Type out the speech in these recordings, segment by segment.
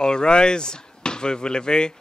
All rise. Veuillez vous lever.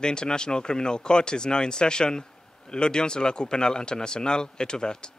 The International Criminal Court is now in session. L'audience de la Cour pénale internationale est ouverte.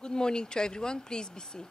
Good morning to everyone. Please be seated.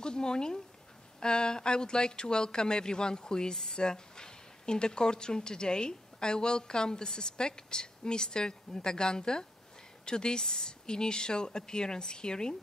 Good morning. I would like to welcome everyone who is in the courtroom today. I welcome the suspect, Mr. Ntaganda, to this initial appearance hearing.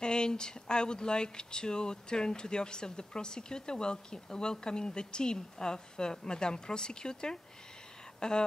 And I would like to turn to the Office of the Prosecutor, welcoming the team of Madam Prosecutor.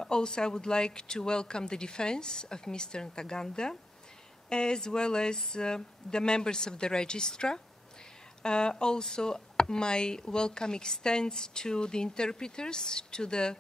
Also, I would like to welcome the defense of Mr. Ntaganda, as well as the members of the registrar. Also, my welcome extends to the interpreters, to the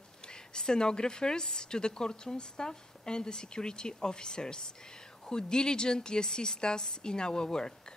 stenographers, to the courtroom staff, and the security officers who diligently assist us in our work.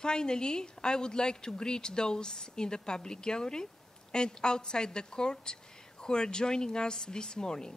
Finally, I would like to greet those in the public gallery and outside the court who are joining us this morning.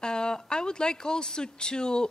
I would like also to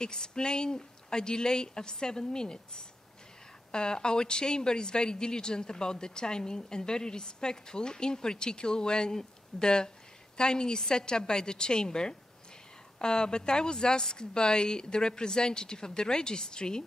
explain a delay of 7 minutes. Our chamber is very diligent about the timing and very respectful, in particular when the timing is set up by the chamber. But I was asked by the representative of the registry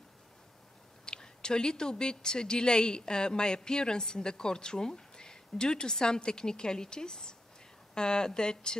to a little bit delay my appearance in the courtroom due to some technicalities that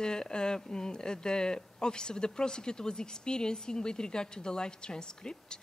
the Office of the Prosecutor was experiencing with regard to the live transcript.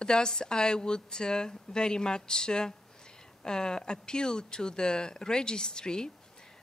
Thus, I would very much appeal to the registry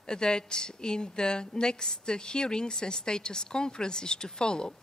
that in the next hearings and status conferences to follow,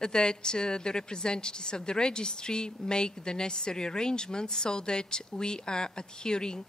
that the representatives of the registry make the necessary arrangements so that we are adhering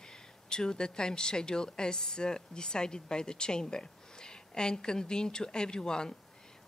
to the time schedule as decided by the chamber, and convene to everyone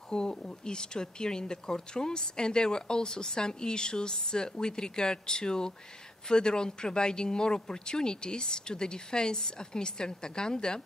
who is to appear in the courtrooms. And there were also some issues with regard to further on providing more opportunities to the defense of Mr. Ntaganda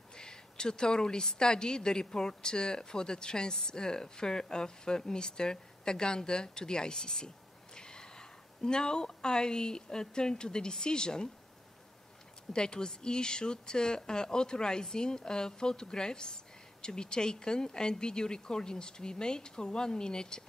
to thoroughly study the report for the transfer of Mr. Ntaganda to the ICC. Now I turn to the decision that was issued authorizing photographs to be taken and video recordings to be made for 1.5 minutes.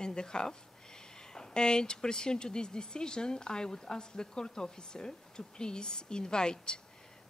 And pursuant to this decision, I would ask the court officer to please invite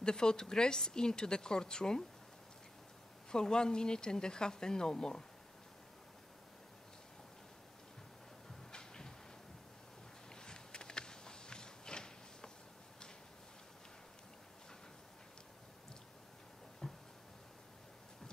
the photographs into the courtroom for 1.5 minutes and no more.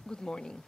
Good morning.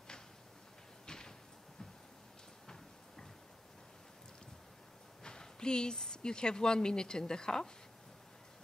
Please, you have 1.5 minutes,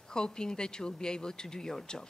hoping that you will be able to do your job.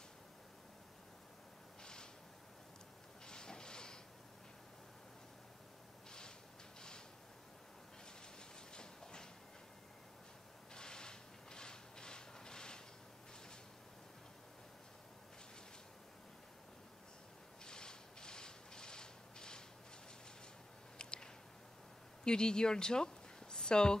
You did your job, so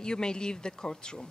you may leave the courtroom.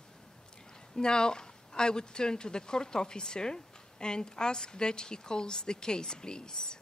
Now, I would turn to the court officer and ask that he calls the case, please.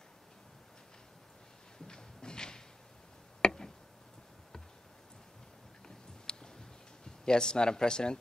Yes, Madam President.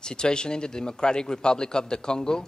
Situation in the Democratic Republic of the Congo.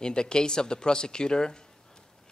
In the case of the prosecutor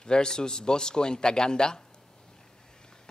versus Bosco Ntaganda,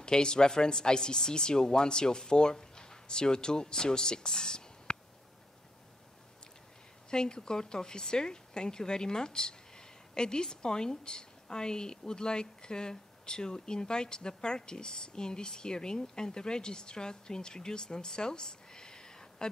case reference ICC 0104-0206. Thank you, court officer. Thank you very much. At this point, I would like to invite the parties in this hearing and the registrar to introduce themselves.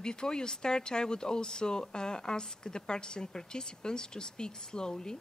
Before you start, I would also ask the parties and participants to speak slowly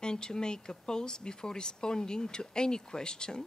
and to make a pause before responding to any question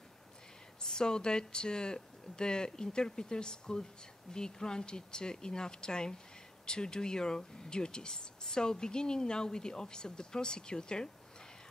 so that the interpreters could be granted enough time to do your duties. So beginning now with the Office of the Prosecutor,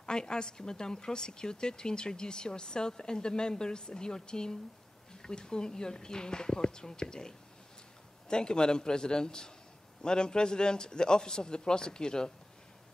I ask you, Madam Prosecutor, to introduce yourself and the members of your team with whom you appear in the courtroom today. Thank you, Madam President. Madam President, the Office of the Prosecutor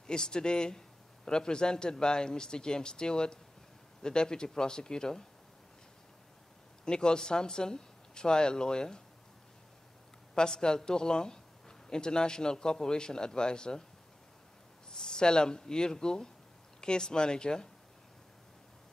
is today represented by Mr. James Stewart, the Deputy Prosecutor, Nicole Sampson, Trial Lawyer, Pascal Tourlan, International Cooperation Advisor, Selam Yirgu, Case Manager,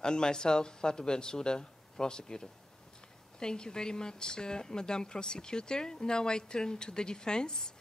and myself, Fatou Bensouda, Prosecutor. Thank you very much, Madam Prosecutor. Now I turn to the defense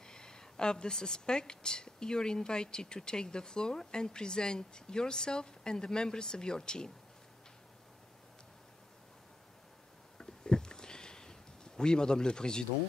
of the suspect. You're invited to take the floor and present yourself and the members of your team. Oui, Madame le Président.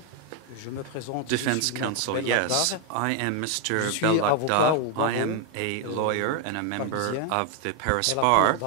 Je me présente. Defense counsel, yes, I am Mr. Bellakhdar. I am a lawyer and a member of the Paris Bar,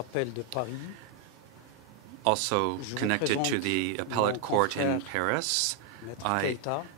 also connected to the appellate court in Paris. I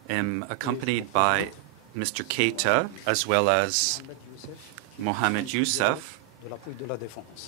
am accompanied by Mr. Keita as well as Mohamed Youssef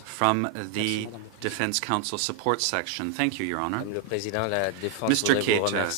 from the Defense Counsel Support Section. Thank you, Your Honor. Mr. Keita,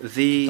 the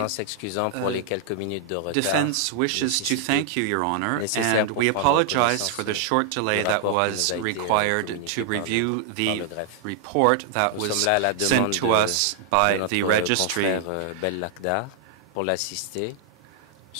defense wishes to thank you, Your Honor, and we apologize for the short delay that was required to review the report that was sent to us by the registry.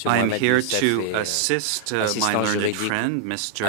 I am here to assist my learned friend, Mr.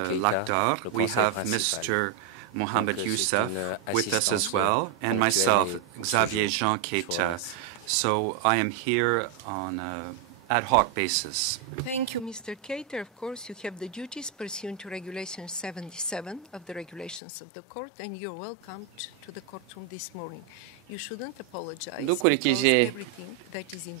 Bellakhdar. We have Mr. Mohamed Youssef with us as well, and myself, Xavier Jean Keita. So I am here on an ad hoc basis. Thank you, Mr. Keita. Of course, you have the duties pursuant to Regulation 77 of the regulations of the court, and you're welcomed to the courtroom this morning. You shouldn't apologize because everything that is in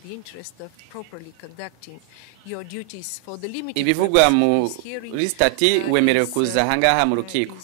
the interest of properly conducting your duties for the limited ibivugwa muri stati wemerewe kuza ahangaha mu rukiko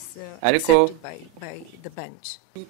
ariko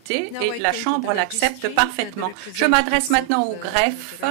et la Chambre l'accepte parfaitement. Je m'adresse maintenant au greffe.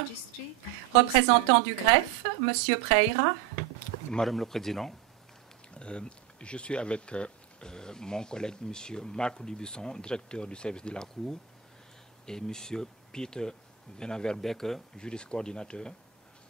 Représentant du greffe, Monsieur Preira. Madame le Président, je suis avec mon collègue Monsieur Marc Dubusson, directeur du service de la Cour, et M. Peter Venaverbeck, juriste coordinateur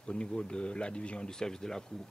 au niveau de la division du service de la Cour,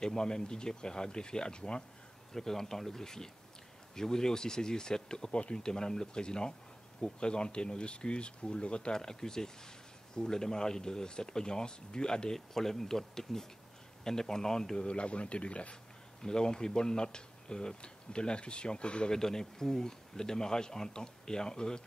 et moi-même Didier Preira, greffier adjoint, représentant le greffier. Je voudrais aussi saisir cette opportunité, Madame le Président, pour présenter nos excuses pour le retard accusé pour le démarrage de cette audience dû à des problèmes d'ordre technique indépendants de la volonté du greffe. Nous avons pris bonne note de l'instruction que vous avez donnée pour le démarrage en temps et en heure,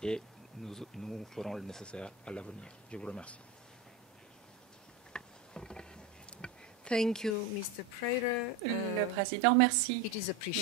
et nous ferons le nécessaire à l'avenir. Je vous remercie. Thank you, Mr. Preira. Le Président, merci,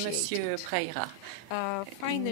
Monsieur Preira.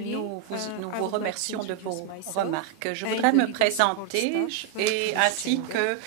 Nous vous remercions de vos remarques. Je voudrais me présenter, et ainsi que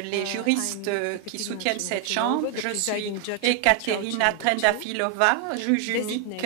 les juristes qui soutiennent cette Chambre. Je suis Ekaterina Trendafilova, juge unique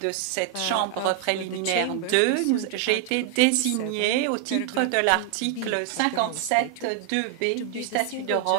de cette Chambre préliminaire 2. J'ai été désignée au titre de l'article 57.2b du statut de Rome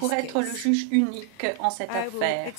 pour être le juge unique en cette affaire.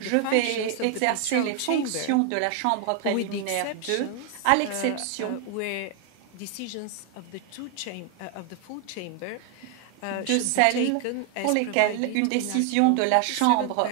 Je vais exercer les fonctions de la Chambre préliminaire 2, à l'exception de celles pour lesquelles une décision de la Chambre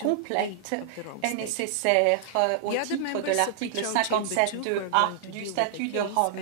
complète est nécessaire au titre de l'article 57.2a du statut de Rome.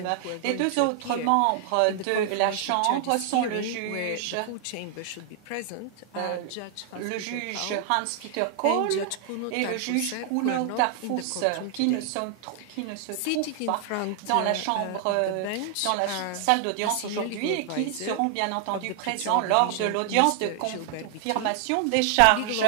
Les deux autres membres de la Chambre sont le juge Hans-Peter Kohl et le juge Kuno Tarfus, qui ne se trouvent pas dans la chambre, dans la salle d'audience aujourd'hui et qui seront bien entendu présents lors de l'audience de confirmation des charges.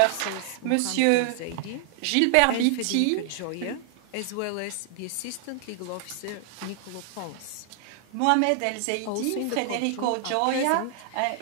Monsieur Gilbert Bitti, Mohamed El Zeidi, Federico Gioia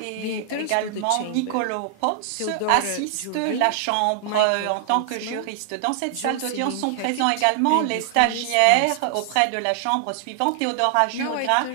et également Nicolo Pons assistent la Chambre en tant que juristes. Dans cette salle d'audience sont présents également les stagiaires auprès de la Chambre suivante, Theodora Jurgra,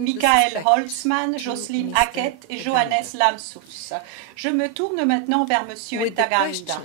Michael Holzmann, Jocelyne Hackett et Johannes Lamsus. Je me tourne maintenant vers Monsieur Ntaganda.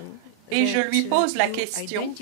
Et je lui pose la question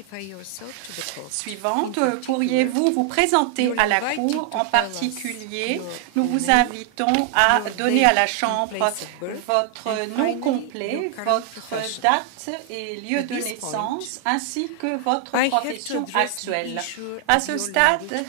suivante. Pourriez-vous vous présenter à la Cour? En particulier, nous vous invitons à donner à la Chambre votre nom complet, votre date et lieu de naissance, ainsi que votre profession actuelle. À ce stade,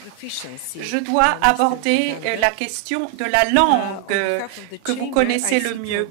je dois aborder la question de la langue que vous connaissez le mieux.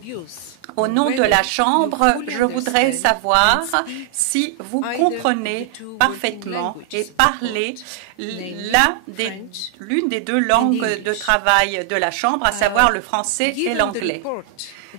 Au nom de la Chambre, je voudrais savoir si vous comprenez parfaitement et parlez l'une des deux langues de travail de la Chambre, à savoir le français et l'anglais.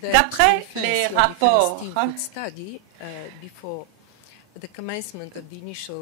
D'après les rapports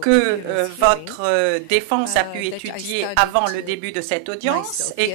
que votre défense a pu étudier avant le début de cette audience et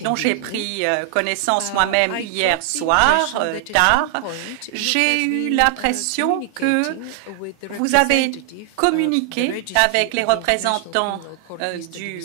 dont j'ai pris connaissance moi-même hier soir, tard, j'ai eu l'impression que vous avez communiqué avec les représentants du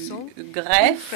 greffe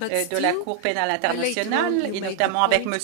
de la Cour pénale internationale et notamment avec M.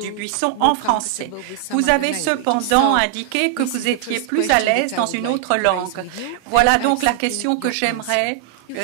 Dubuisson en français. Vous avez cependant indiqué que vous étiez plus à l'aise dans une autre langue. Voilà donc la question que j'aimerais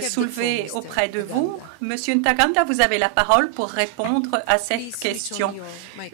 soulever auprès de vous. Monsieur Ntaganda, vous avez la parole pour répondre à cette question.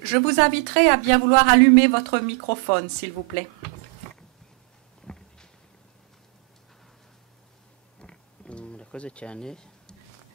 Je vous inviterai à bien vouloir allumer votre microphone, s'il vous plaît.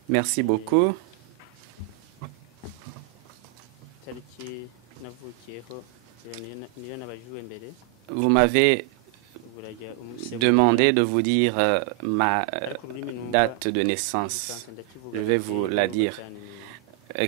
Merci beaucoup. Vous m'avez demandé de vous dire ma date de naissance. Je vais vous la dire.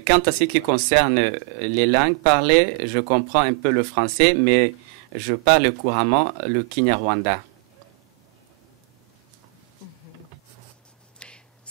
Quant à ce qui concerne les langues parlées, je comprends un peu le français, mais je parle couramment le Kinyarwanda.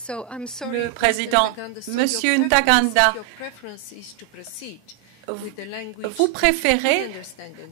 Le président, Monsieur Ntaganda, vous préférez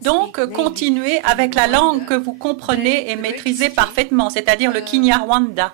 donc continuer avec la langue que vous comprenez et maîtrisez parfaitement, c'est-à-dire le Kinyarwanda.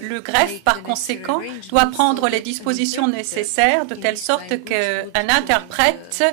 Le greffe, par conséquent, doit prendre les dispositions nécessaires de telle sorte qu'un interprète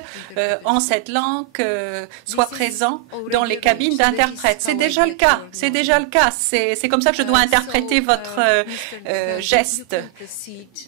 en cette langue soit présent dans les cabines d'interprètes. C'est déjà le cas. C'est déjà le cas. C'est comme ça que je dois interpréter votre geste.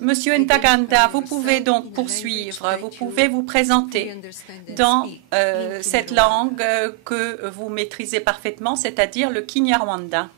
Monsieur Ntaganda, vous pouvez donc poursuivre. Vous pouvez vous présenter dans cette langue que vous maîtrisez parfaitement, c'est-à-dire le Kinyarwanda.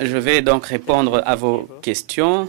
Je vais donc répondre à vos questions.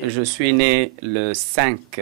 Je suis né le 5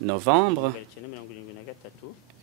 novembre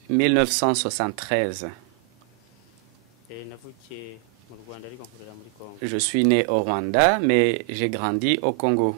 1973. Je suis né au Rwanda, mais j'ai grandi au Congo.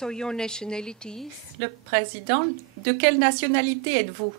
Le président, de quelle nationalité êtes-vous?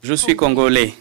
Je suis congolais.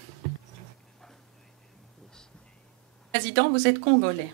Président, vous êtes congolais.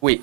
Oui.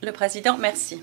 Le président, merci.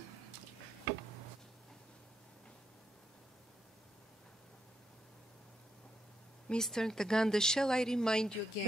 Le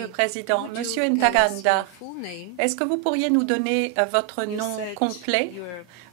président, Monsieur Ntaganda, est-ce que vous pourriez nous donner votre nom complet?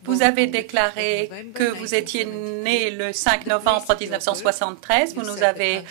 Vous avez déclaré que vous étiez né le 5 novembre 1973. Vous nous avez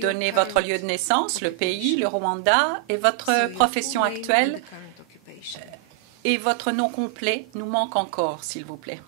donné votre lieu de naissance, le pays, le Rwanda, et votre profession actuelle. Et votre nom complet nous manque encore, s'il vous plaît.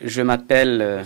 Je m'appelle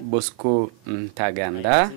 Bosco Ntaganda.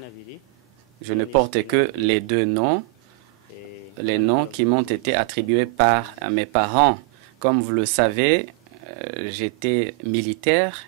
Je ne porte que les deux noms, les noms qui m'ont été attribués par mes parents. Comme vous le savez, j'étais militaire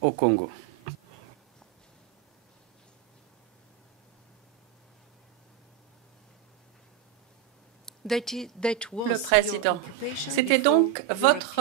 au Congo. Le président, c'était donc votre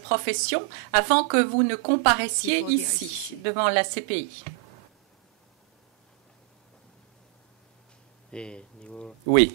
profession avant que vous ne comparaissiez ici, devant la CPI. Oui.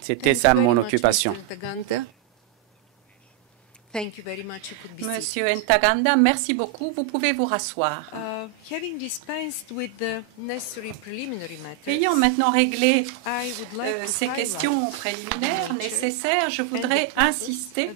C'était ça mon occupation. Monsieur Ntaganda, merci beaucoup. Vous pouvez vous rasseoir. Ayant maintenant réglé ces questions préliminaires nécessaires, je voudrais insister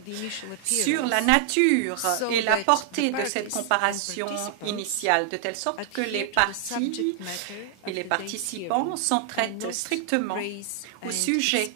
sur la nature et la portée de cette comparaison initiale, de telle sorte que les parties et les participants s'en traitent strictement au sujet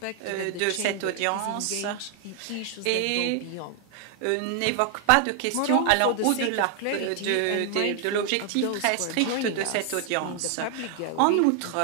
de cette audience et n'évoque pas de questions allant au-delà de l'objectif très strict de cette audience. En outre,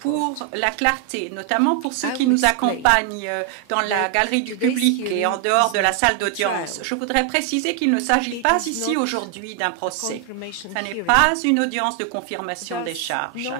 pour la clarté, notamment pour ceux qui nous accompagnent dans la galerie du public et en dehors de la salle d'audience, je voudrais préciser qu'il ne s'agit pas ici aujourd'hui d'un procès. Ce n'est pas une audience de confirmation des charges.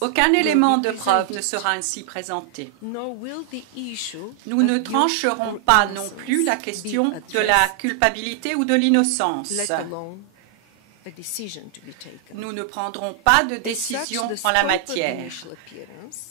Aucun élément de preuve ne sera ainsi présenté. Nous ne trancherons pas non plus la question de la culpabilité ou de l'innocence. Nous ne prendrons pas de décision en la matière.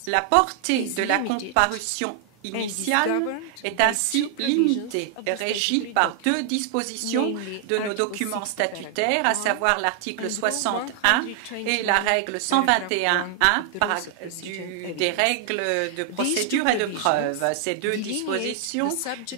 La portée de la comparution initiale est ainsi limitée et régie par deux dispositions de nos documents statutaires, à savoir l'article 61 et la règle 121.1 des règles de procédure et de preuve. Ces deux dispositions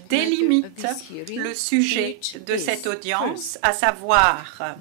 délimitent le sujet de cette audience, à savoir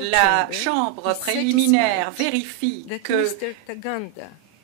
la chambre préliminaire vérifie que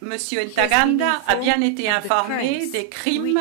Monsieur Ntaganda a bien été informé des crimes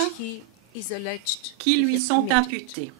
qui lui sont imputés.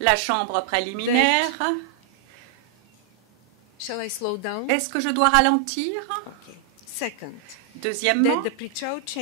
La chambre préliminaire. Est-ce que je dois ralentir? Deuxièmement,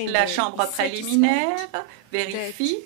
la chambre préliminaire vérifie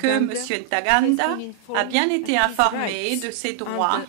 que M. Ntaganda a bien été informé de ses droits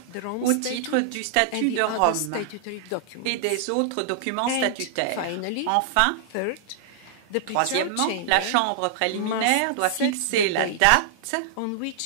au titre du statut de Rome et des autres documents statutaires. Enfin, troisièmement, la chambre préliminaire doit fixer la date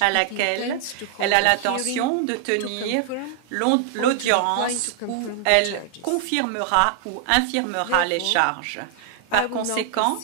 à laquelle elle a l'intention de tenir l'audience où elle confirmera ou infirmera les charges. Par conséquent,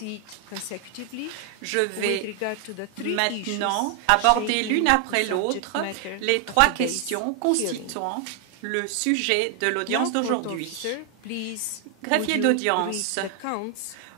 je vais maintenant aborder l'une après l'autre les trois questions constituant le sujet de l'audience d'aujourd'hui. Greffier d'audience,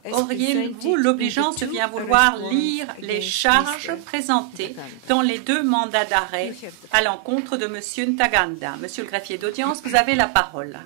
auriez-vous l'obligeance de bien vouloir lire les charges présentées dans les deux mandats d'arrêt à l'encontre de M. Ntaganda? Monsieur le greffier d'audience, vous avez la parole.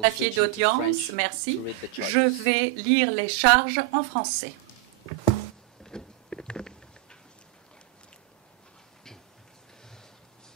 Greffier d'audience, merci. Je vais lire les charges en français.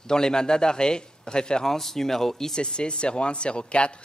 Dans les mandats d'arrêt, référence numéro ICC 01 04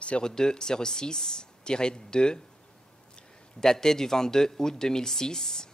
02 06-2, daté du 22 août 2006,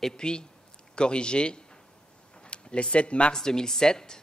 et puis corrigé le 7 mars 2007,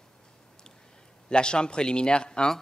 la Chambre préliminaire 1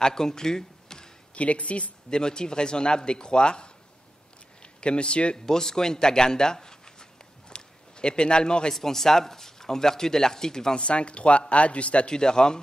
a conclu qu'il existe des motifs raisonnables de croire que M. Bosco Ntaganda est pénalement responsable en vertu de l'article 25.3a du statut de Rome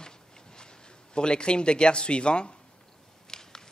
pour les crimes de guerre suivants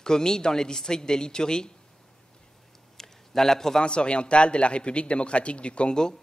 commis dans le district de l'Ituri, dans la province orientale de la République démocratique du Congo,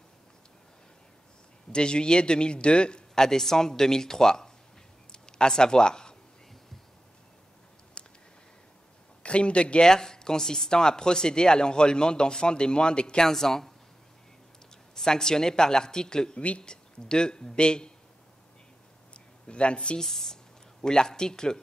de juillet 2002 à décembre 2003, à savoir crime de guerre consistant à procéder à l'enrôlement d'enfants de moins de 15 ans, sanctionné par l'article 8.2b 26 ou l'article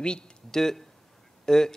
8.2e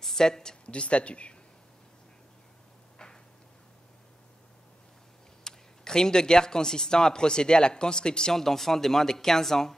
7 du statut. Crime de guerre consistant à procéder à la conscription d'enfants de moins de 15 ans,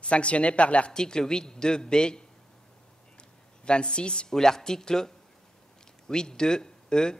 sanctionné par l'article 8.2b 26 ou l'article 8.2e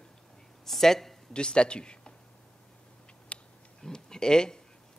7 du statut. Et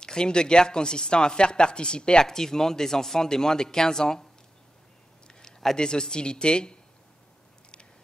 crime de guerre consistant à faire participer activement des enfants de moins de 15 ans à des hostilités,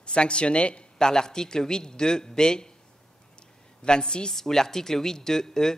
sanctionné par l'article 8.2b 26 ou l'article 8.2e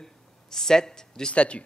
7 du statut.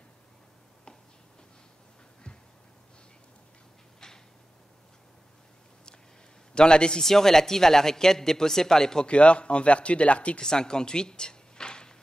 Dans la décision relative à la requête déposée par les procureurs en vertu de l'article 58,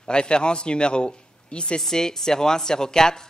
référence numéro ICC 0104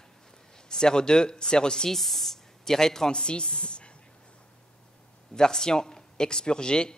02 06-36, version expurgée,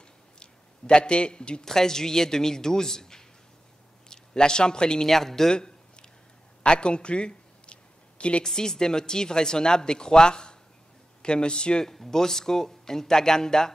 datée du 13 juillet 2012, la Chambre préliminaire 2 a conclu qu'il existe des motifs raisonnables de croire que M. Bosco Ntaganda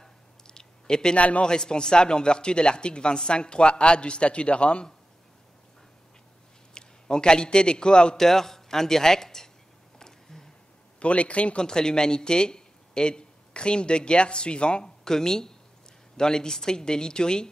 est pénalement responsable en vertu de l'article 25.3a du Statut de Rome, en qualité de co-auteur indirect pour les crimes contre l'humanité et crimes de guerre suivants commis dans les districts de l'Ituri,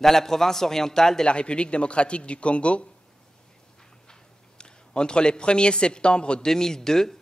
dans la province orientale de la République démocratique du Congo, entre le 1er septembre 2002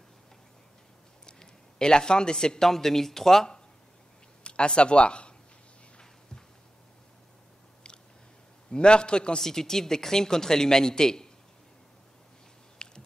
et la fin de septembre 2003, à savoir meurtre constitutif des crimes contre l'humanité,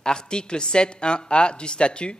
article 7.1a du statut,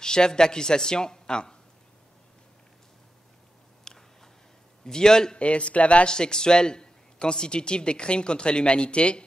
chef d'accusation 1. Viol et esclavage sexuel constitutif des crimes contre l'humanité,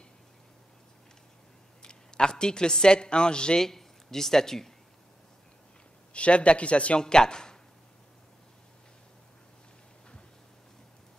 article 7.1g du statut, chef d'accusation 4.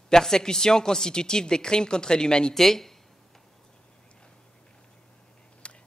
Persécution constitutive des crimes contre l'humanité,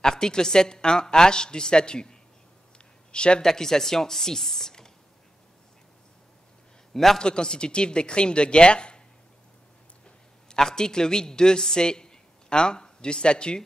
article 7.1h du statut, chef d'accusation 6. Meurtre constitutif des crimes de guerre, article 8.2c1 du statut,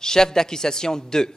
chef d'accusation 2.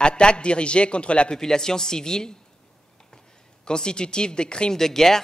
Attaque dirigée contre la population civile, constitutif des crimes de guerre,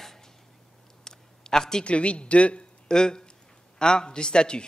article 8.2e1 du statut,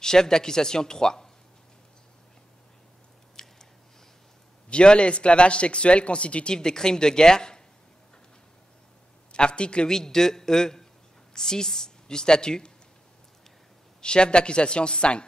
chef d'accusation 3. Viol et esclavage sexuel constitutif des crimes de guerre, article 8.2e6 du statut, chef d'accusation 5.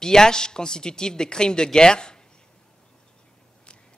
Pillage constitutif des crimes de guerre,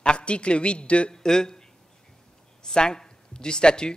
article 8.2e5 du statut,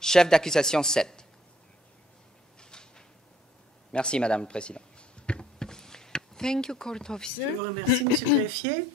chef d'accusation 7. Merci, Madame la Présidente. Thank you, court officer. Je vous remercie, Monsieur le greffier.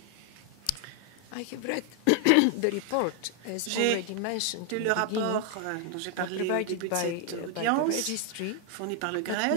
I have read the report, as already mentioned. J'ai lu le rapport dont j'ai parlé au début de cette audience, fourni par le greffe.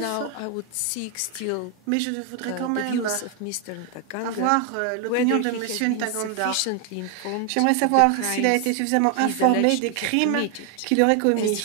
Mais je voudrais quand même avoir l'opinion de M. Ntaganda. J'aimerais savoir s'il a été suffisamment informé des crimes qu'il aurait commis,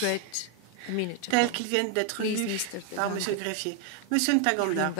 tels qu'ils viennent d'être lus par M. le greffier. Monsieur Ntaganda,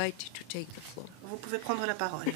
vous pouvez prendre la parole.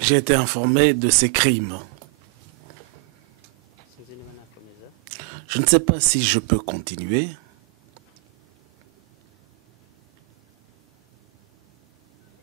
J'ai été informé de ces crimes. Je ne sais pas si je peux continuer.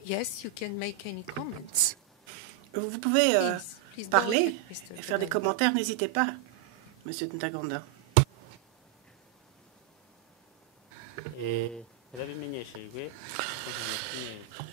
Yes, you can make any comments. Vous pouvez parler et faire des commentaires, n'hésitez pas, Monsieur Ntaganda.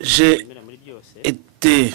J'ai été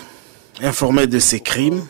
informé de ces crimes,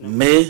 mais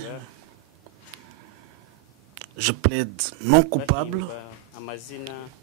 je plaide non coupable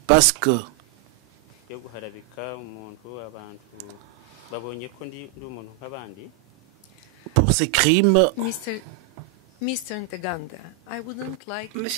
parce que pour ces crimes, Monsieur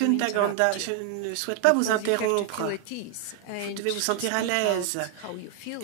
Ntaganda, je ne souhaite pas vous interrompre. Vous devez vous sentir à l'aise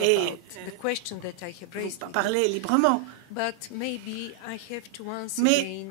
et parler librement. Mais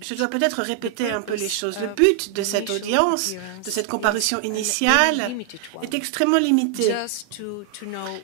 je dois peut-être répéter un peu les choses. Le but de cette audience, de cette comparution initiale, est extrêmement limité.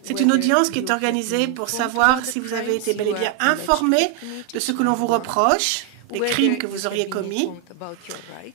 C'est une audience qui est organisée pour savoir si vous avez été bel et bien informé de ce que l'on vous reproche, des crimes que vous auriez commis,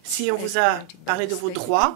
si on vous a parlé de vos droits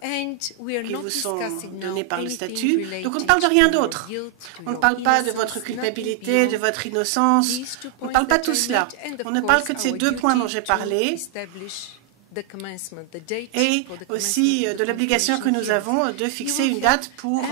qui vous sont donnés par le statut. Donc on ne parle de rien d'autre. On ne parle pas de votre culpabilité, de votre innocence. On ne parle pas de tout cela. On ne parle que de ces deux points dont j'ai parlé et aussi de l'obligation que nous avons de fixer une date pour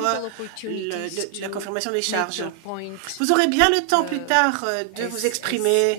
la confirmation des charges. Vous aurez bien le temps plus tard de vous exprimer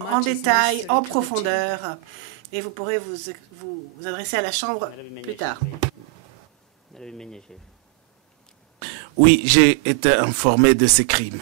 en détail, en profondeur, et vous pourrez vous adresser à la Chambre plus tard. Oui, j'ai été informé de ces crimes.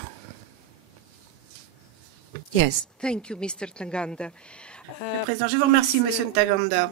Yes, thank you, Mr. Ntaganda. Le Président, je vous remercie, Monsieur Ntaganda.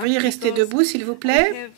Veuillez rester debout, s'il vous plaît.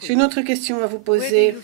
J'ai une autre question à vous poser.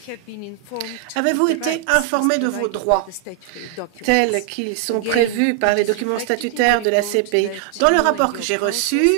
Avez-vous été informé de vos droits, tels qu'ils sont prévus par les documents statutaires de la CPI? Dans le rapport que j'ai reçu,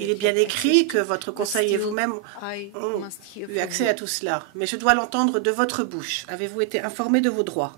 il est bien écrit que votre conseil et vous-même ont eu accès à tout cela. Mais je dois l'entendre de votre bouche. Avez-vous été informé de vos droits?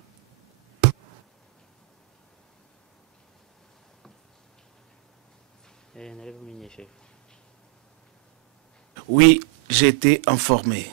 Oui, j'ai été informé.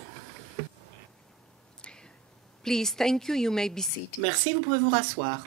Please, thank you. You may be seated. Merci, vous pouvez vous rasseoir.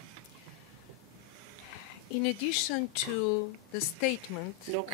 In addition to the statement of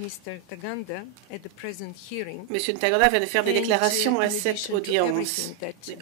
Mr. Ntaganda at the present hearing, Monsieur Ntaganda vient de faire des déclarations à cette audience.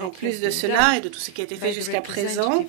En plus de cela et de tout ce qui a été fait jusqu'à présent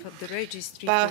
par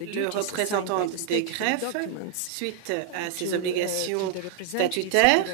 le représentant des greffes suite à ses obligations statutaires,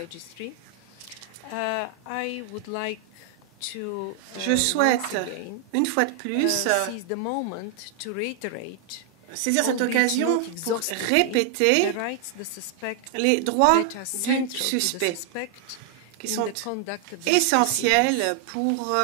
je souhaite une fois de plus saisir cette occasion pour répéter les droits du suspect qui sont essentiels pour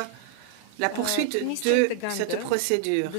la poursuite de cette procédure.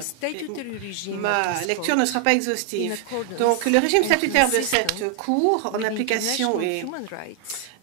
Ma lecture ne sera pas exhaustive. Donc, le régime statutaire de cette Cour, en application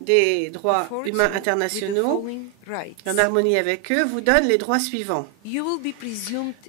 des droits humains internationaux, en harmonie avec eux, vous donne les droits suivants.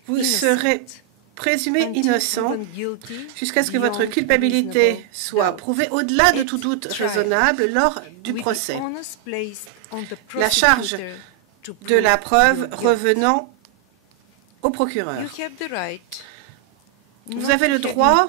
Vous serez présumé innocent jusqu'à ce que votre culpabilité soit prouvée au-delà de tout doute raisonnable lors du procès. La charge de la preuve revenant au procureur. Vous avez le droit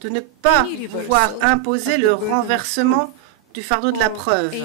de ne pas vous voir imposer le renversement du fardeau de la preuve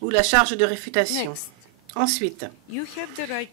ou la charge de réfutation. Ensuite,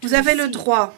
vous avez le droit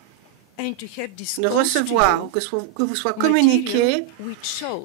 de recevoir ou que vous soit communiqué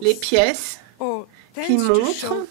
les pièces qui montrent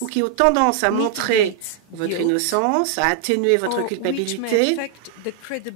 ou qui ont tendance à montrer votre innocence, à atténuer votre culpabilité,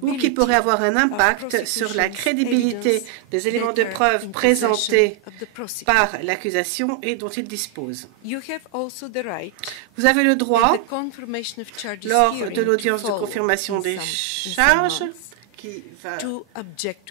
ou qui pourraient avoir un impact sur la crédibilité des éléments de preuve présentés par l'accusation et dont il dispose. Vous avez le droit, lors de l'audience de confirmation des charges, qui va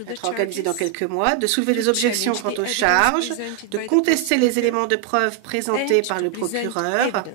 être organisée dans quelques mois, de soulever des objections quant aux charges, de contester les éléments de preuve présentés par le procureur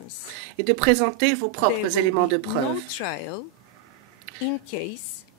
et de présenter vos propres éléments de preuve.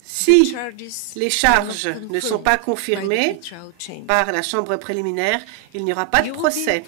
Si les charges ne sont pas confirmées par la chambre préliminaire, il n'y aura pas de procès.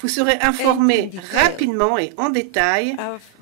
Vous serez informé rapidement et en détail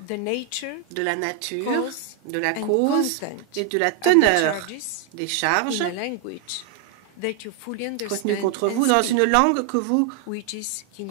de la nature, de la cause et de la teneur des charges Retenu contre vous dans une langue que vous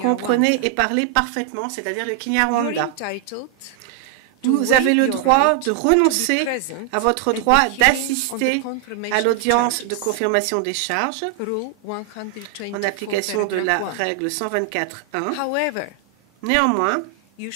comprenez et parlez parfaitement, c'est-à-dire le Kinyarwanda. Vous avez le droit de renoncer à votre droit d'assister à l'audience de confirmation des charges en application de la règle 124.1. Néanmoins, il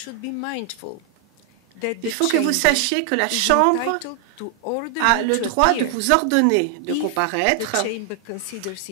faut que vous sachiez que la Chambre a le droit de vous ordonner de comparaître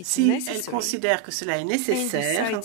si elle considère que cela est nécessaire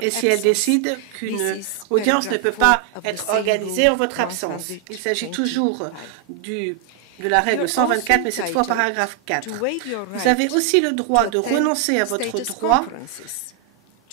et si elle décide qu'une audience ne peut pas être organisée en votre absence. Il s'agit toujours de la règle 124, mais cette fois paragraphe 4. Vous avez aussi le droit de renoncer à votre droit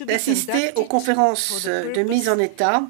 d'assister aux conférences de mise en état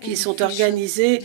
qui sont organisées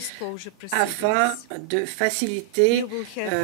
afin de faciliter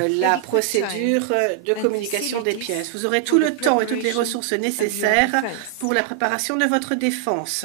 la procédure de communication des pièces. Vous aurez tout le temps et toutes les ressources nécessaires pour la préparation de votre défense.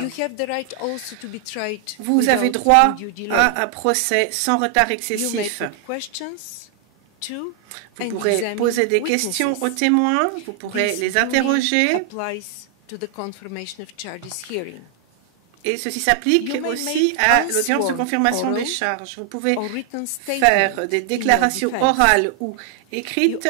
Vous avez droit à un procès sans retard excessif. Vous pourrez poser des questions aux témoins, vous pourrez les interroger. Et ceci s'applique aussi à l'audience de confirmation des charges. Vous pouvez faire des déclarations orales ou écrites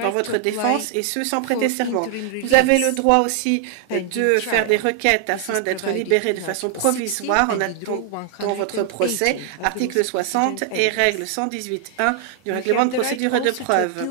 dans votre défense, et ce sans prêter serment. Vous avez le droit aussi de faire des requêtes afin d'être libéré de façon provisoire en attendant votre procès, article 60 et règle 118.1 du règlement de procédure et de preuve.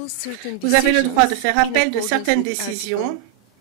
Vous avez le droit de faire appel de certaines décisions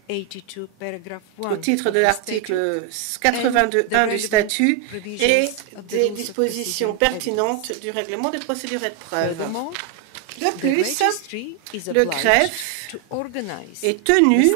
au titre de l'article 82.1 du statut et des dispositions pertinentes du règlement de procédure et de preuve. De plus, le greffe est tenu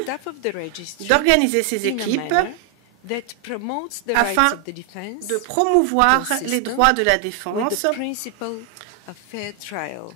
d'organiser ses équipes afin de promouvoir les droits de la défense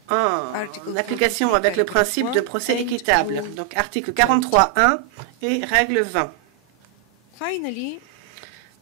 en application avec le principe de procès équitable. Donc article 43.1 et règle 20.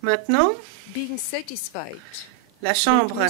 Maintenant, la Chambre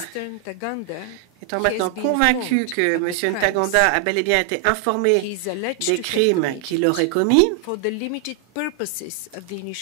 étant maintenant convaincue que M. Ntaganda a bel et bien été informé des crimes qu'il aurait commis,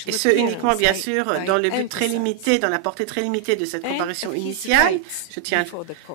et ce uniquement bien sûr dans le but très limité, dans la portée très limitée de cette comparution initiale, je tiens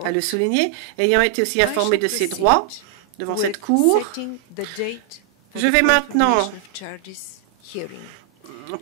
à le souligner, ayant été aussi informé de ses droits devant cette Cour, je vais maintenant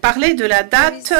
parler de la date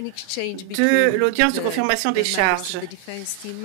de l'audience de confirmation des charges.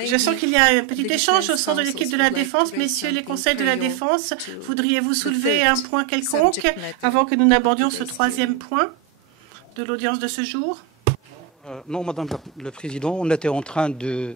Je sens qu'il y a un petit échange au sein de l'équipe de la Défense. Messieurs les conseils de la Défense, voudriez-vous soulever un point quelconque avant que nous n'abordions ce troisième point de l'audience de ce jour? Non, Madame le Président, on était en train de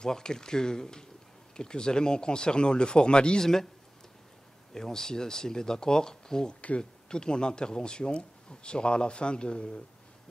voir quelques éléments concernant le formalisme et on s'y met d'accord pour que toute mon intervention sera à la fin de...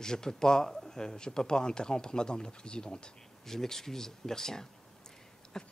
Je peux pas interrompre Madame la Présidente. Je m'excuse. Merci. Of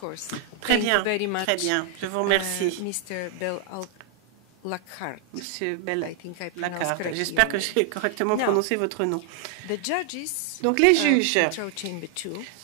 course. Très bien. Très bien. Je vous remercie. Monsieur Bel-Lackhart. J'espère que j'ai correctement prononcé votre nom. Donc, les juges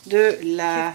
de la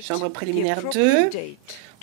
Chambre préliminaire 2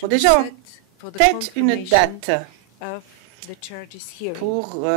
ont déjà en tête une date pour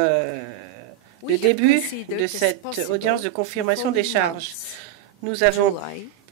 le début de cette audience de confirmation des charges. Nous avons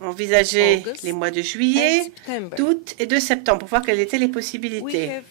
envisagé les mois de juillet, d'août et de septembre pour voir quelles étaient les possibilités.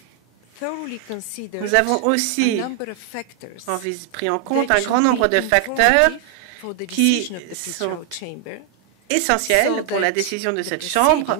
Nous avons aussi pris en compte un grand nombre de facteurs qui sont essentiels pour la décision de cette Chambre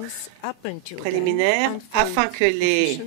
préliminaire afin que les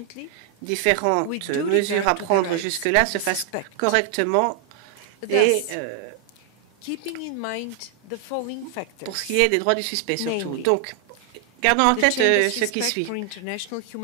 différentes mesures à prendre jusque-là se fassent correctement et pour ce qui est des droits du suspect surtout. Donc, gardons en tête ce qui suit.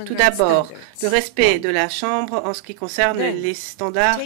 Tout d'abord, le respect de la Chambre en ce qui concerne les standards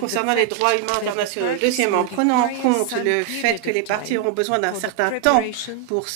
concernant les droits humains internationaux. Deuxièmement, prenant en compte le fait que les parties auront besoin d'un certain temps pour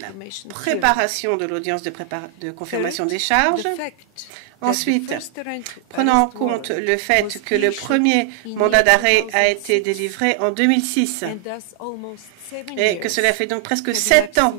la préparation de l'audience de confirmation des charges. Ensuite, prenant en compte le fait que le premier mandat d'arrêt a été délivré en 2006 et que cela fait donc presque 7 ans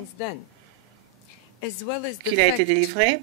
qu'il a été délivré.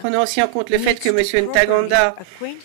Prenons aussi en compte le fait que M. Ntaganda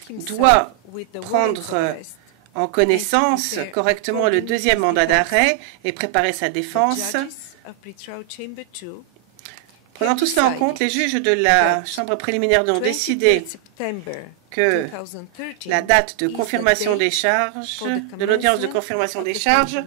doit prendre en connaissance correctement le deuxième mandat d'arrêt et préparer sa défense. Prenant tout cela en compte, les juges de la Chambre préliminaire ont décidé que la date de confirmation des charges, de l'audience de confirmation des charges,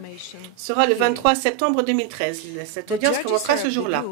sera le 23 septembre 2013. Cette audience commencera ce jour-là.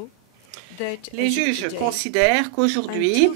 Les juges considèrent qu'aujourd'hui,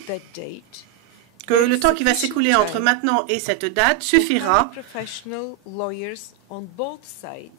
que le temps qui va s'écouler entre maintenant et cette date suffira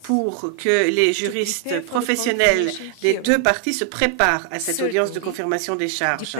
pour que les juristes professionnels des deux parties se préparent à cette audience de confirmation des charges.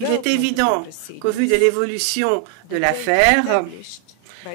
Il est évident qu'au vu de l'évolution de l'affaire,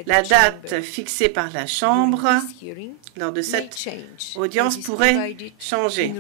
la date fixée par la Chambre lors de cette audience pourrait changer,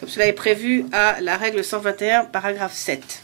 comme cela est prévu à la règle 121, paragraphe 7.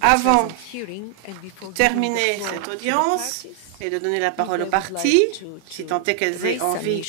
Avant de terminer cette audience et de donner la parole aux parties, si tant est qu'elles aient envie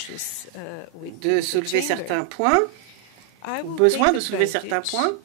de soulever certains points, ou besoin de soulever certains points,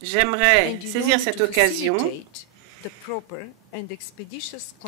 j'aimerais saisir cette occasion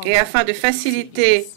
et afin de faciliter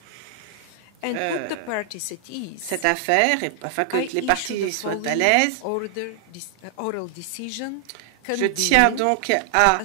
cette affaire et afin que les parties soient à l'aise, je tiens donc à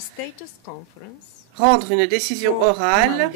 rendre une décision orale.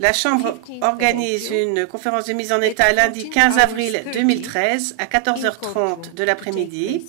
La Chambre organise une conférence de mise en état lundi 15 avril 2013 à 14h30 de l'après-midi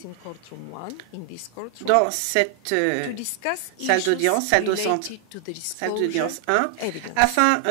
dans cette salle d'audience, salle d'audience 1, afin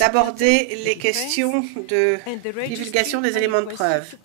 d'aborder les questions de divulgation des éléments de preuve.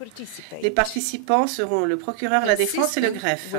Les participants seront le procureur, la défense et le greffe.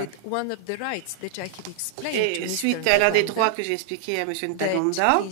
Et suite à l'un des droits que j'ai expliqué à M. Ntaganda,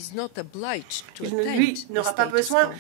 lui n'aura pas besoin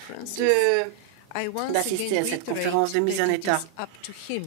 d'assister à cette conférence de mise en état.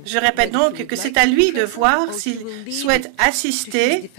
Je répète donc que c'est à lui de voir s'il souhaite assister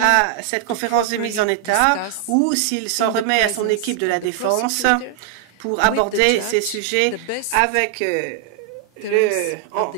à cette conférence de mise en état ou s'il s'en remet à son équipe de la défense pour aborder ces sujets avec en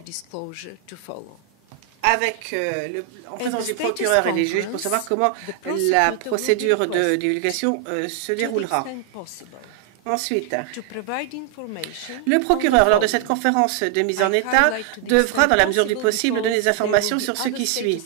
présence du procureur et des juges pour savoir comment la procédure de divulgation se déroulera. Ensuite, le procureur, lors de cette conférence de mise en état, devra, dans la mesure du possible, donner des informations sur ce qui suit.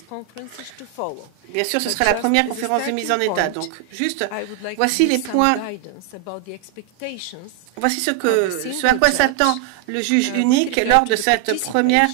Bien sûr, ce sera la première conférence de mise en état. Donc, juste, voici les points, voici ce à quoi s'attend le juge unique lors de cette première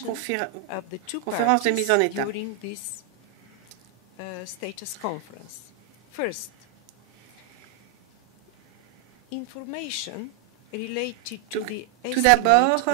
conférence de mise en état. Tout d'abord,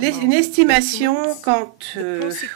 une estimation quant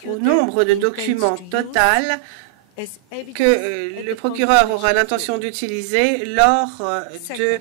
au nombre de documents total que le procureur aura l'intention d'utiliser lors de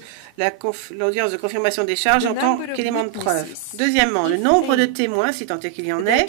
l'audience de confirmation des charges en tant qu'élément de preuve. Deuxièmement, le nombre de témoins, si tant est qu'il y en ait,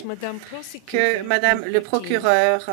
que Madame le procureur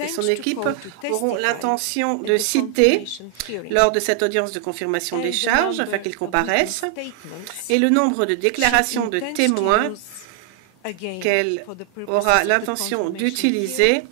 et son équipe auront l'intention de citer lors de cette audience de confirmation des charges afin qu'ils comparaissent, et le nombre de déclarations de témoins qu'elle aura l'intention d'utiliser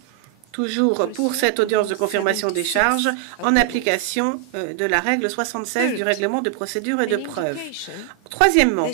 toujours pour cette audience de confirmation des charges en application de la règle 76 du règlement de procédure et de preuve. Troisièmement,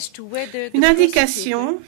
une indication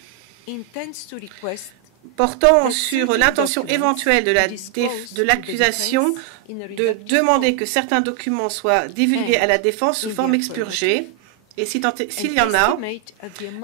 portant sur l'intention éventuelle de l'accusation de demander que certains documents soient divulgués à la défense sous forme expurgée, et s'il y en a,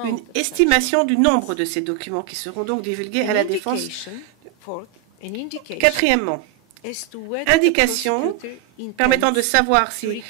une estimation du nombre de ces documents qui seront donc divulgués à la défense. Quatrièmement, indication permettant de savoir si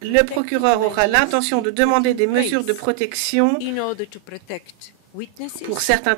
le procureur aura l'intention de demander des mesures de protection pour certains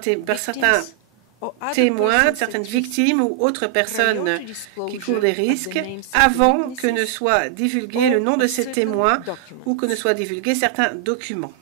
témoins, certaines victimes ou autres personnes qui courent des risques avant que ne soit divulgué le nom de ces témoins ou que ne soient divulgués certains documents.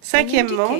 Cinquièmement,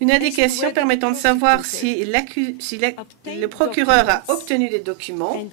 une indication permettant de savoir si le procureur a obtenu des documents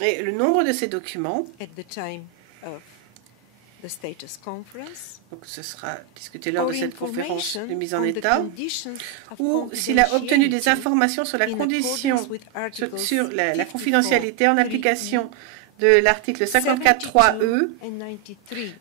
et le nombre de ces documents Donc ce sera discuté lors de cette conférence de mise en état, ou s'il a obtenu des informations sur la condition, sur la confidentialité en application de l'article 54.3e,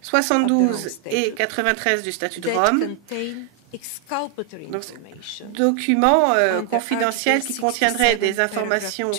72 et 93 du statut de Rome. Donc, documents confidentiels qui contiendraient des informations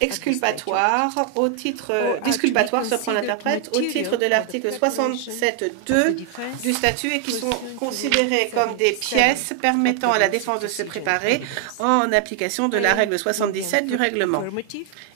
exculpatoire au titre disculpatoire, se prend l'interprète, au titre de l'article 67.2 du statut et qui sont considérés comme des pièces permettant à la défense de se préparer en application de la règle 77 du règlement.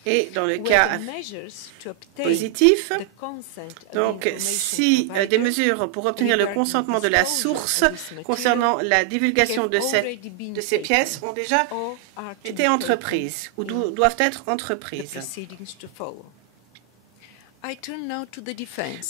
Et dans le cas positif, donc si des mesures pour obtenir le consentement de la source concernant la divulgation de ces pièces ont déjà été entreprises ou doivent être entreprises.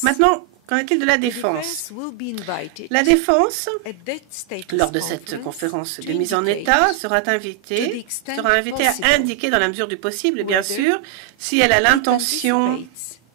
Maintenant, qu'en est-il de la défense? La défense, lors de cette conférence de mise en état, sera invitée à indiquer, dans la mesure du possible, bien sûr, si elle a l'intention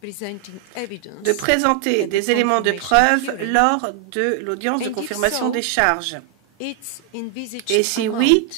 de présenter des éléments de preuve lors de l'audience de confirmation des charges. Et si oui,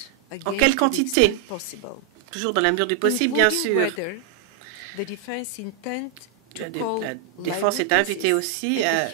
en quelle quantité? Toujours dans la mesure du possible, bien sûr. La défense est invitée aussi à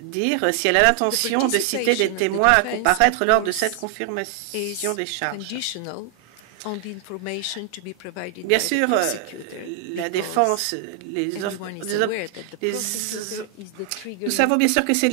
dire si elle a l'intention de citer des témoins à comparaître lors de cette confirmation des charges. Bien sûr, la défense, nous savons bien sûr que c'est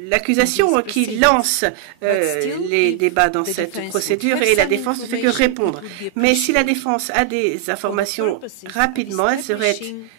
l'accusation qui lance les débats dans cette procédure et la défense ne fait que répondre. Mais si la défense a des informations rapidement, elle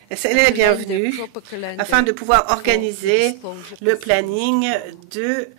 est la bienvenue afin de pouvoir organiser le planning de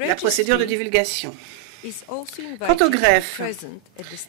la procédure de divulgation. Quant au greffe,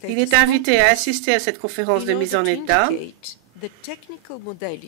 il est invité à assister à cette conférence de mise en état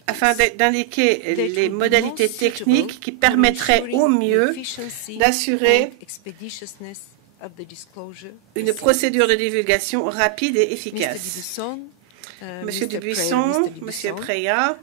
afin d'indiquer les modalités techniques qui permettraient au mieux d'assurer une procédure de divulgation rapide et efficace. Monsieur Dubuisson, Monsieur Preya,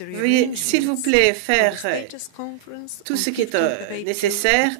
veuillez s'il vous plaît faire tout ce qui est nécessaire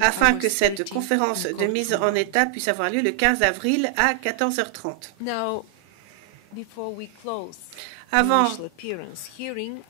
afin que cette conférence de mise en état puisse avoir lieu le 15 avril à 14h30. Avant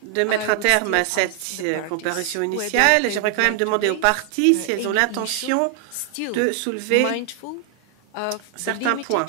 de mettre un terme à cette comparution initiale, j'aimerais quand même demander aux parties si elles ont l'intention de soulever certains points,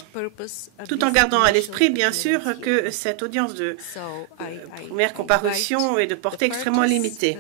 tout en gardant à l'esprit, bien sûr, que cette audience de première comparution est de portée extrêmement limitée.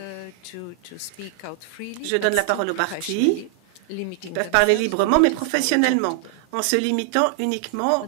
Je donne la parole aux parties. Ils peuvent parler librement, mais professionnellement, en se limitant uniquement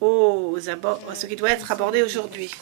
à ce qui doit être abordé aujourd'hui.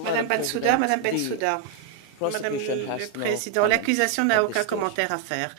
Madame Bensouda, Madame Bensouda. Madame le Président, l'accusation n'a aucun commentaire à faire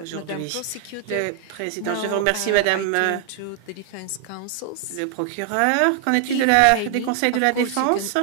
aujourd'hui. Le Président, je vous remercie, Madame le procureur. Qu'en est-il des conseils de la défense?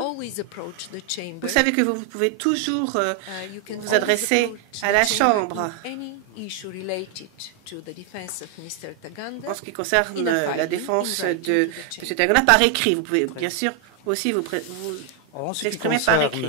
Vous savez que vous pouvez toujours vous adresser à la Chambre. En ce qui concerne la défense de M. Taganda, par écrit, vous pouvez bien sûr aussi vous exprimer par écrit.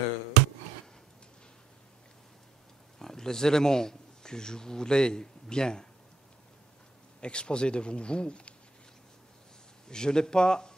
Les éléments que je voulais bien exposer devant vous, je n'ai pas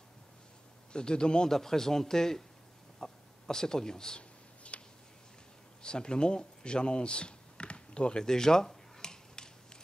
de demande à présenter à cette audience. Simplement, j'annonce d'ores et déjà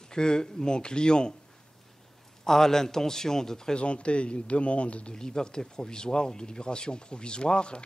que mon client a l'intention de présenter une demande de liberté provisoire ou de libération provisoire,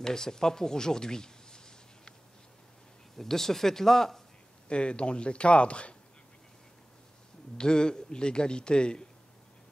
mais ce n'est pas pour aujourd'hui. De ce fait-là, et dans le cadre de l'égalité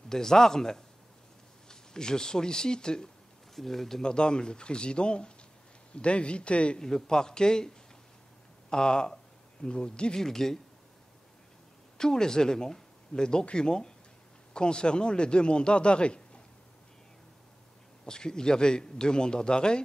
des armes, je sollicite de Madame le Président d'inviter le parquet à nous divulguer tous les éléments, les documents concernant les 2 mandats d'arrêt. Parce qu'il y avait 2 mandats d'arrêt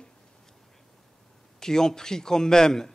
qui ont pris quand même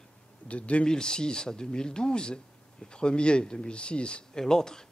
de 2006 à 2012, le premier 2006 et l'autre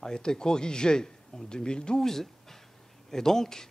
a été corrigé en 2012, et donc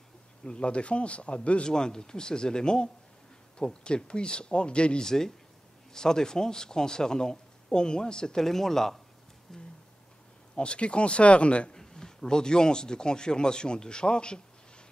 la défense a besoin de tous ces éléments pour qu'elle puisse organiser sa défense concernant au moins cet élément-là. En ce qui concerne l'audience de confirmation de charge,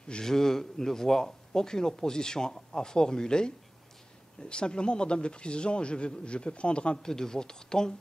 je ne vois aucune opposition à formuler. Simplement, Madame le Président, je peux prendre un peu de votre temps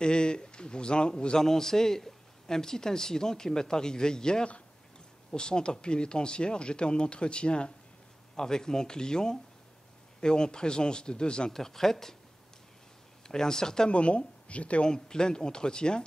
et vous annoncer un petit incident qui m'est arrivé hier au centre pénitentiaire. J'étais en entretien avec mon client et en présence de 2 interprètes. Et à un certain moment, j'étais en plein entretien,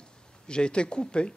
j'ai été coupé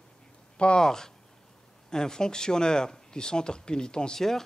par un fonctionnaire du centre pénitentiaire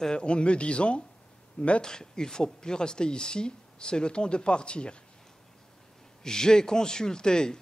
en me disant « Maître, il ne faut plus rester ici, c'est le temps de partir ». J'ai consulté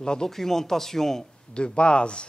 la documentation de base,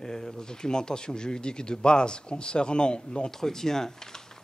la documentation juridique de base concernant l'entretien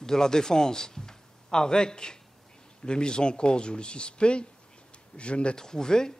de la défense avec le mis en cause ou le suspect. Je n'ai trouvé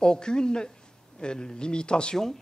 aucune limitation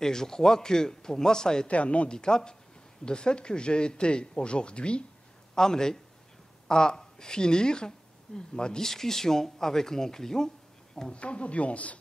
et je crois que pour moi ça a été un handicap de fait que j'ai été aujourd'hui amené à finir ma discussion avec mon client en salle d'audience.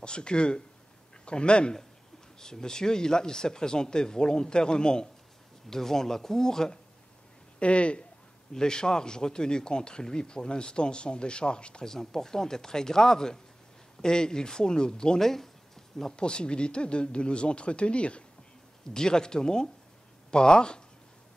Parce que quand même, ce monsieur, il s'est présenté volontairement devant la cour et les charges retenues contre lui pour l'instant sont des charges très importantes et très graves et il faut nous donner la possibilité de nous entretenir directement par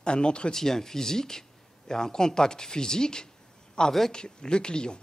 un entretien physique et un contact physique avec le client.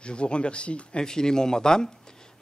Je vous remercie infiniment, Madame,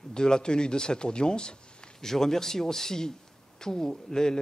de la tenue de cette audience. Je remercie aussi tous les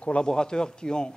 collaborateurs qui ont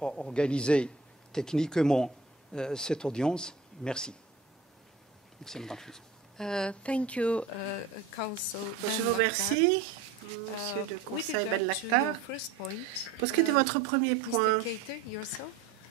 organisé techniquement cette audience. Merci. Merci, Madame. Thank you, Council. Je vous remercie, Monsieur le Conseil Ben Lakhtar. Pour ce qui est de votre premier point,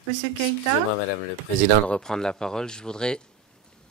Monsieur Keita. Excusez-moi, Madame le Président, de reprendre la parole. Je voudrais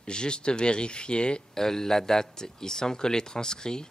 juste vérifier la date. Il semble que les transcrits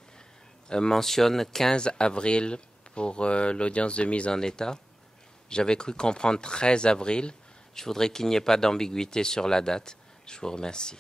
mentionnent 15 avril pour l'audience de mise en état. J'avais cru comprendre 13 avril. Je voudrais qu'il n'y ait pas d'ambiguïté sur la date. Je vous remercie.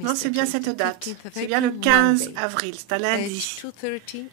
Non, c'est bien cette date. C'est bien le 15 avril. C'est un lundi,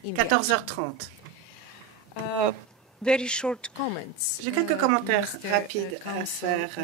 14h30. J'ai quelques commentaires rapides à faire,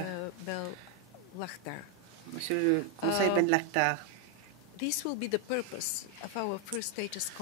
Monsieur le Conseil Ben Lakhtar.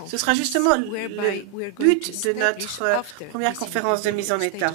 Ce sera justement le but de notre première conférence de mise en état.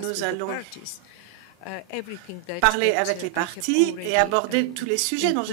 Nous allons parler avec les parties et aborder tous les sujets dont que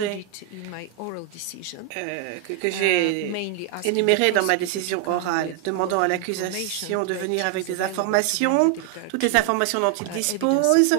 j'ai énumérés dans ma décision orale, demandant à l'accusation de venir avec des informations, toutes les informations dont il dispose,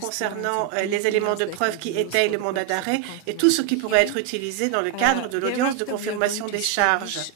concernant les éléments de preuve qui étayent le mandat d'arrêt et tout ce qui pourrait être utilisé dans le cadre de l'audience de confirmation des charges.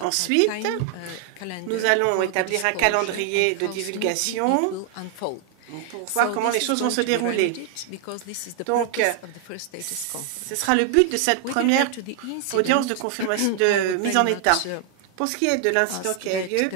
Ensuite, nous allons établir un calendrier de divulgation pour voir comment les choses vont se dérouler. Donc, ce sera le but de cette première audience de confirmation de mise en état. Pour ce qui est de l'incident qui a eu lieu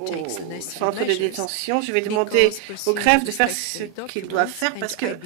au centre de détention, je vais demander au greffe de faire ce qu'il doit faire parce que,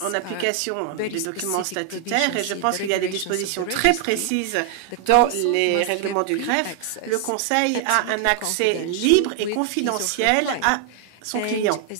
en application des documents statutaires, et je pense qu'il y a des dispositions très précises dans les règlements du greffe, le Conseil a un accès libre et confidentiel à son client, et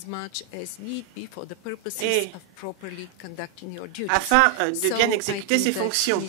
afin de bien exécuter ses fonctions.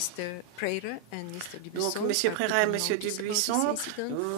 Donc, M. Prera et M. Dubuisson,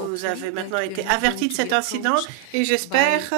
vous avez maintenant été avertis de cet incident et j'espère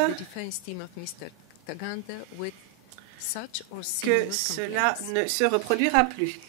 que cela ne se reproduira plus.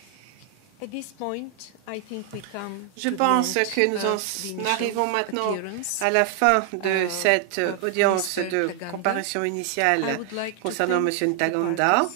Je pense que nous en arrivons maintenant à la fin de cette audience de comparution initiale concernant M. Ntaganda.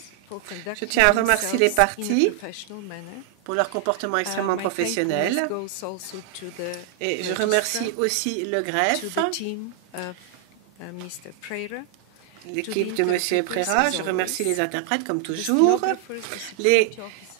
Je tiens à remercier les parties pour leur comportement extrêmement professionnel et je remercie aussi le greffe, l'équipe de M. Prera. Je remercie les interprètes comme toujours, les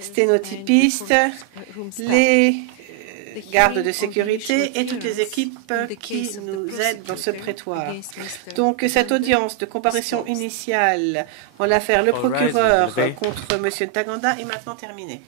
sténotypistes, les gardes de sécurité et toutes les équipes qui nous aident dans ce prétoire. Donc, cette audience de comparution initiale en l'affaire Le Procureur contre M. Ntaganda est maintenant terminée.